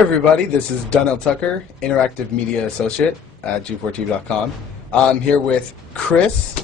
everybody, this is Donnell Tucker, Interactive Media Associate at G4TV.com. I'm here with Chris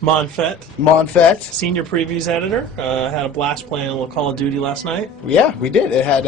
Monfett, Senior Previews Editor. Had a blast playing a little Call of Duty last night. Yeah, we did. It had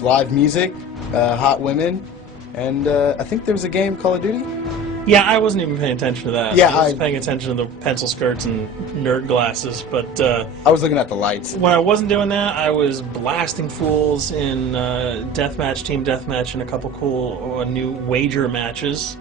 live music, hot women, and I think there was a game, Call of Duty? Yeah, I wasn't even paying attention to that. Yeah, I was paying attention to the pencil skirts and nerd glasses, but I was looking at the lights. When I wasn't doing that, I was blasting fools in deathmatch, team deathmatch, and a couple cool new wager matches,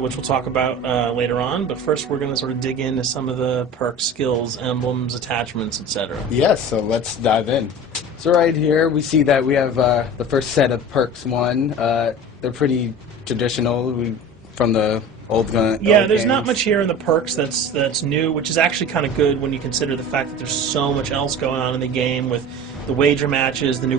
which we'll talk about later on. But first, we're going to sort of dig into some of the perks, skills, emblems, attachments, etc. Yes, so let's dive in. So right here, we see that we have the first set of perks one. They're pretty traditional from the old gun. Yeah, there's not much here in the perks that's new, which is actually kind of good when you consider the fact that there's so much else going on in the game with the wager matches, the new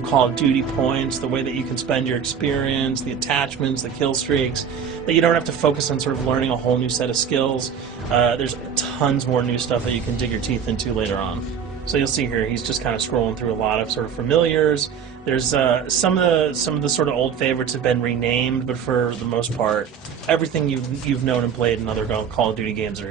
Call of Duty points, the way that you can spend your experience, the attachments, the kill streaks, that you don't have to focus on sort of learning a whole new set of skills. There's tons more new stuff that you can dig your teeth into later on. So you'll see here, he's just kind of scrolling through a lot of sort of familiars. There's some of the sort of old favorites have been renamed, but for the most part, everything you've known and played in other Call of Duty games are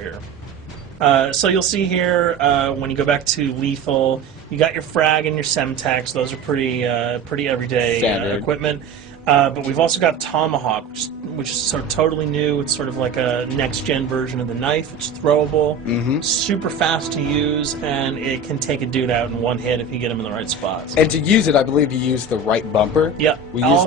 here. So you'll see here when you go back to lethal, you got your frag and your semtex. Those are pretty everyday equipment. But we've also got Tomahawk, which is sort of totally new. It's sort of like a next-gen version of the knife. It's throwable, super fast to use, and it can take a dude out in one hit if you get him in the right spots. And to use it, I believe you use the right bumper. Yeah, all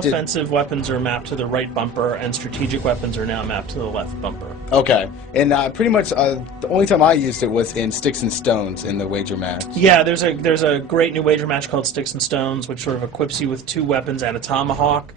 offensive weapons are mapped to the right bumper, and strategic weapons are now mapped to the left bumper. Okay, and pretty much the only time I used it was in Sticks and Stones in the wager match. Yeah, there's a great new wager match called Sticks and Stones, which sort of equips you with 2 weapons and a tomahawk.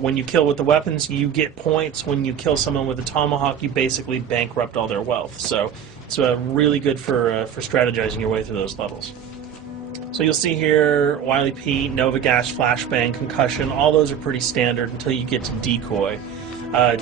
When you kill with the weapons, you get points. When you kill someone with a tomahawk, you basically bankrupt all their wealth. So it's really good for strategizing your way through those levels. So you'll see here, Wily Pete, Nova Gas, Flashbang, Concussion. All those are pretty standard until you get to Decoy.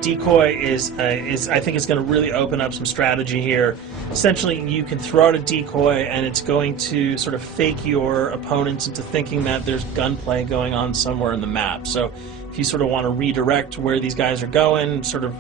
Decoy is I think is going to really open up some strategy here. Essentially, you can throw out a decoy, and it's going to sort of fake your opponents into thinking that there's gunplay going on somewhere in the map. So if you sort of want to redirect where these guys are going, sort of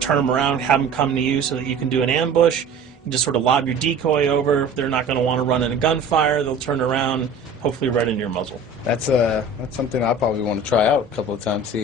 turn them around, have them come to you so that you can do an ambush, you just sort of lob your decoy over. If they're not going to want to run in a gunfire, they'll turn around, hopefully right into your muzzle. That's something I probably want to try out a couple of times.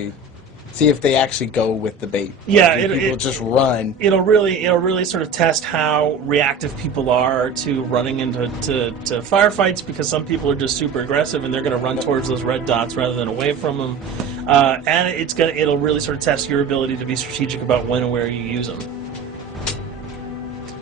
See if they actually go with the bait. Yeah, people just run. It'll really sort of test how reactive people are to running into firefights, because some people are just super aggressive and they're going to run towards those red dots rather than away from them. And it'll really sort of test your ability to be strategic about when and where you use them.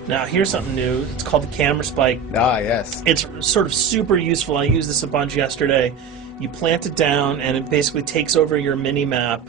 Now here's something new. It's called the camera spike. Ah, yes. It's sort of super useful. I used this a bunch yesterday. You plant it down, and it basically takes over your mini-map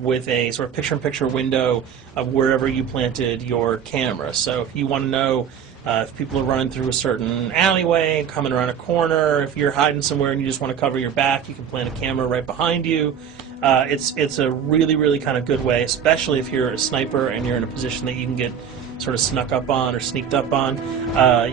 with a sort of picture-in-picture window of wherever you planted your camera. So if you want to know if people are running through a certain alleyway, coming around a corner, if you're hiding somewhere and you just want to cover your back, you can plant a camera right behind you. It's a really kind of good way, especially if you're a sniper and you're in a position that you can get sort of snuck up on or sneaked up on.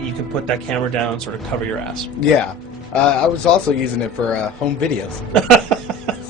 You can put that camera down and sort of cover your ass. Yeah. I was also using it for home videos.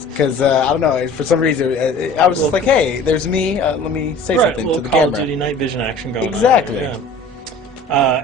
Because, I don't know, for some reason, I was just like, hey, there's me, let me say something to the camera. Call of Duty night vision action going on. Exactly. Yeah.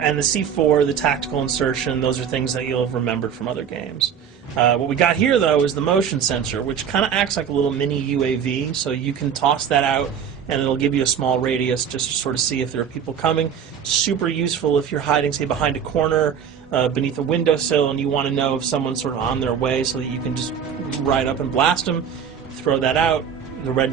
And the C4, the tactical insertion, those are things that you'll have remembered from other games. What we got here, though, is the motion sensor, which kind of acts like a little mini UAV, so you can toss that out, and it'll give you a small radius just to sort of see if there are people coming. Super useful if you're hiding, say, behind a corner, beneath a windowsill, and you want to know if someone's sort of on their way so that you can just ride up and blast them. Throw that out, the red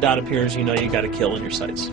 dot appears, you know you got a kill in your sights.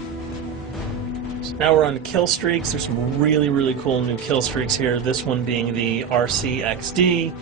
So now we're on the kill streaks. There's some really cool new kill streaks here, this one being the RCXD.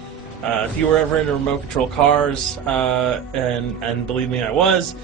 If you were ever into remote control cars, and believe me, I was,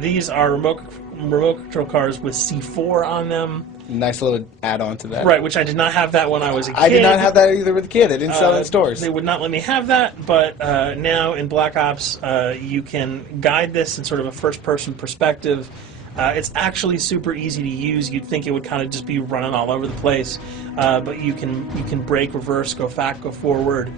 these are remote control cars with C4 on them. Nice little add-on to that. Right, which I did not have that when I was a kid. I did not have that either with a kid. They didn't sell it in stores. They would not let me have that, but now in Black Ops, you can guide this in sort of a first-person perspective. It's actually super easy to use. You'd think it would kind of just be running all over the place, but you can brake, reverse, go back, go forward,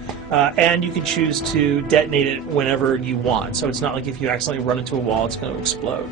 and you can choose to detonate it whenever you want. So it's not like if you accidentally run into a wall, it's going to explode.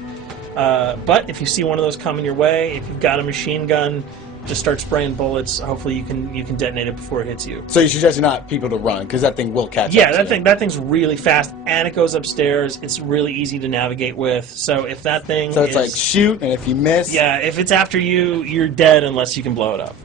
But if you see one of those coming your way, if you've got a machine gun, just start spraying bullets. Hopefully you can detonate it before it hits you. So you suggest not people to run, because that thing will catch up. Yeah, to you. that thing's really fast, and it goes upstairs. It's really easy to navigate with. So if that thing So it's like shoot, and if you miss... Yeah, if it's after you, you're dead unless you can blow it up.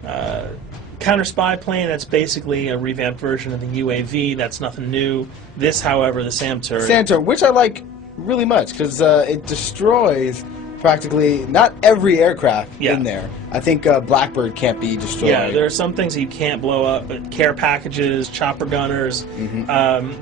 Counter spy plane, that's basically a revamped version of the UAV. That's nothing new. This, however, the SAM turret... SAM turret, which I like really much, because it destroys practically not every aircraft in there. I think Blackbird can't be destroyed. Yeah, there are some things that you can't blow up, but care packages, chopper gunners,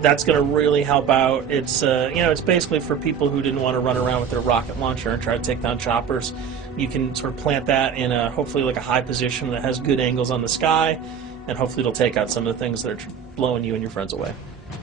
that's going to really help out. It's it's basically for people who didn't want to run around with their rocket launcher and try to take down choppers. You can sort of plant that in hopefully like a high position that has good angles on the sky, and hopefully it'll take out some of the things that are blowing you and your friends away.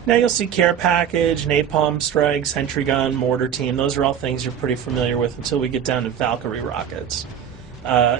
Now you'll see care package, napalm strike, sentry gun, mortar team. Those are all things you're pretty familiar with until we get down to Valkyrie rockets.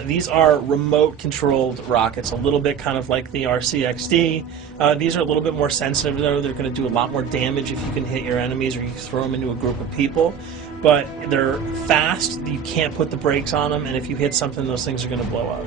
These are remote-controlled rockets, a little bit kind of like the RCXD. These are a little bit more sensitive, though. They're going to do a lot more damage if you can hit your enemies or you throw them into a group of people. But they're fast, you can't put the brakes on them, and if you hit something, those things are going to blow up.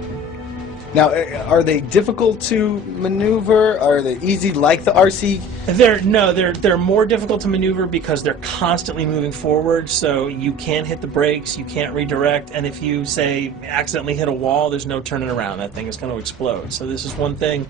Now, are they difficult to maneuver? Are they easy like the RC? They're more difficult to maneuver because they're constantly moving forward, so you can't hit the brakes, you can't redirect, and if you, say, accidentally hit a wall, there's no turning around. That thing is going to explode. So this is one thing.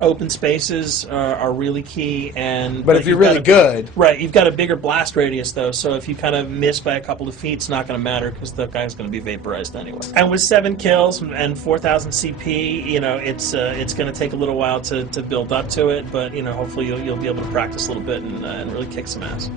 Open spaces are really key, but if you're really good, right? You've got a bigger blast radius though, so if you kind of miss by a couple of feet, it's not going to matter because the guy's going to be vaporized anyway. And with 7 kills and 4,000 CP, it's going to take a little while to build up to it, but hopefully you'll be able to practice a little bit and really kick some ass.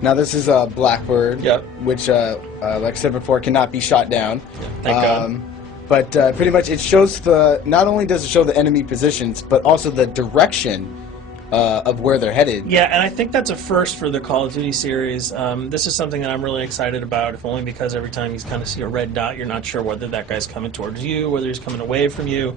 Now this is a Blackbird, which, like I said before, cannot be shot down. Yeah, thank God. But pretty much it shows not only does it show the enemy positions, but also the direction of where they're headed. Yeah, and I think that's a first for the Call of Duty series. This is something that I'm really excited about, if only because every time you kind of see a red dot, you're not sure whether that guy's coming towards you, whether he's coming away from you.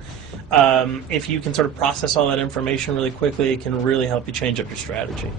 If you can sort of process all that information really quickly, it can really help you change up your strategy.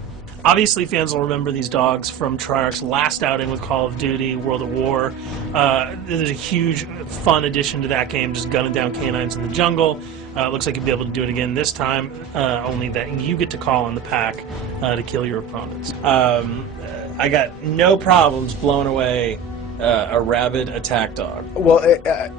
Obviously, fans will remember these dogs from Treyarch's last outing with Call of Duty, World at War. There's a huge, fun addition to that game, just gunning down canines in the jungle. Looks like you'll be able to do it again this time, only that you get to call on the pack to kill your opponents. I got no problems blowing away a rabid attack dog. Well,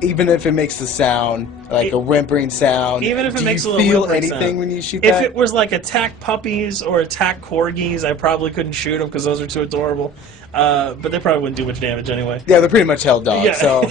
even if it makes the sound, like a whimpering sound, even if it makes a little feel whimpering anything sound. when you shoot If that? it was like attack puppies or attack corgis, I probably couldn't shoot them because those are too adorable. But they probably wouldn't do much damage anyway. Yeah, they're pretty much held dogs, Yeah. so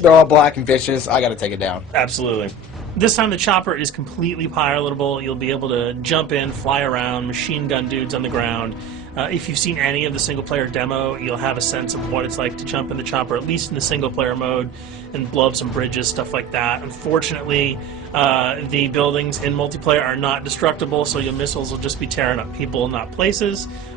they're all black and vicious. I gotta take it down. Absolutely. This time the chopper is completely pilotable. You'll be able to jump in, fly around, machine gun dudes on the ground. If you've seen any of the single-player demo, you'll have a sense of what it's like to jump in the chopper, at least in the single-player mode, and blow up some bridges, stuff like that. Unfortunately, the buildings in multiplayer are not destructible, so your missiles will just be tearing up people, not places,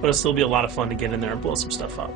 but it'll still be a lot of fun to get in there and blow some stuff up.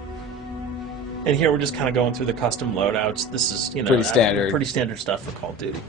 And here we're just kind of going through the custom loadouts. This is, pretty standard. Pretty standard stuff for Call of Duty.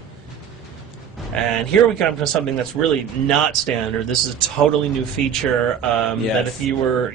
And here we come to something that's really not standard. This is a totally new feature that if you were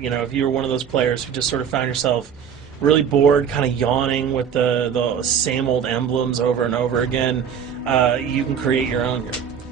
one of those players who just sort of found yourself really bored, kind of yawning with the same old emblems over and over again, you can create your own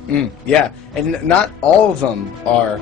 here. Yeah, and not all of them are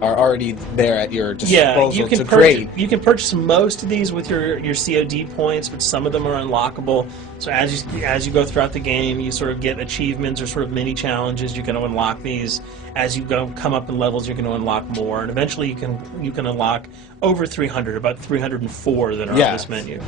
already there at your disposal you can to create. You can purchase most of these with your COD points, but some of them are unlockable. So as you go throughout the game, you sort of get achievements or sort of mini challenges. You're going to unlock these. As you come up in levels, you're going to unlock more, and eventually you can unlock over 300, about 304 that are on this menu.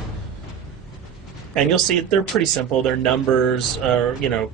And you'll see they're pretty simple. They're numbers,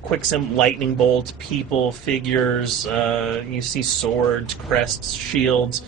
quick lightning bolts, people, figures. You see swords, crests, shields.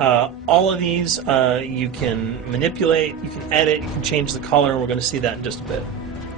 All of these you can manipulate, you can edit, you can change the color, and we're going to see that in just a bit.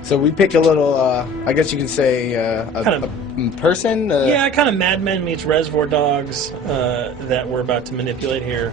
So we pick a little, I guess you can say, a person? Yeah, kind of Mad Men meets Reservoir Dogs that we're about to manipulate here.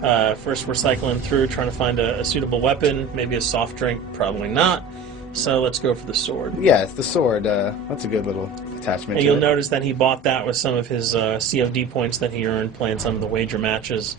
First, we're cycling through, trying to find a suitable weapon. Maybe a soft drink, probably not. So let's go for the sword. Yeah, it's the sword. That's a good little attachment. And you'll notice that he bought that with some of his COD points that he earned playing some of the wager matches.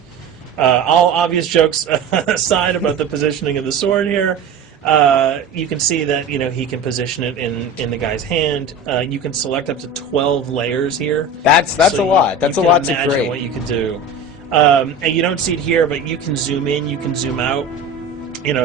All obvious jokes aside about the positioning of the sword here, you can see that he can position it in the guy's hand. You can select up to 12 layers here. That's a lot. That's a lot to imagine grade. what you could do. And you don't see it here, but you can zoom in, you can zoom out.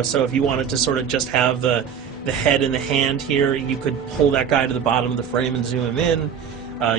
So if you wanted to sort of just have the head and the hand here, you could pull that guy to the bottom of the frame and zoom him in.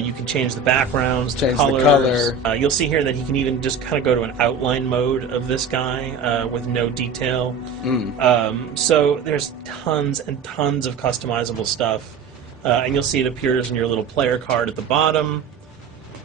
You can change the backgrounds, Change colors. the color. You'll see here that he can even just kind of go to an outline mode of this guy with no detail. So there's tons and tons of customizable stuff. And you'll see it appears in your little player card at the bottom.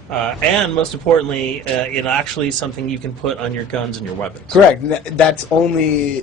And most importantly, it actually is something you can put on your guns and your weapons. Correct. That's only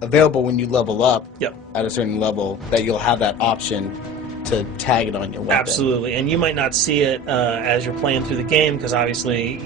available when you level up Yep. at a certain level, that you'll have that option to tag it on your weapon. Absolutely, and you might not see it as you're playing through the game, because obviously,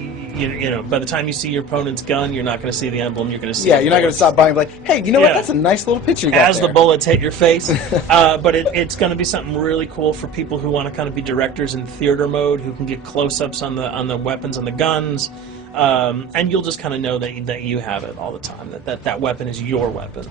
by the time you see your opponent's gun, you're not going to see the emblem. You're going to see. Yeah, you're not going to stop by and be like, hey, you know what? Yeah. That's a nice little picture you got as there. the bullets hit your face. But it's going to be something really cool for people who want to kind of be directors in theater mode, who can get close-ups on the weapons and the guns, and you'll just kind of know that you have it all the time. That weapon is your weapon.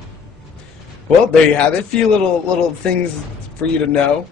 Well, there you have it. A few little things for you to know.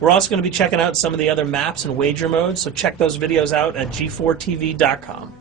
We're also going to be checking out some of the other maps and wager modes, so check those videos out at g4tv.com.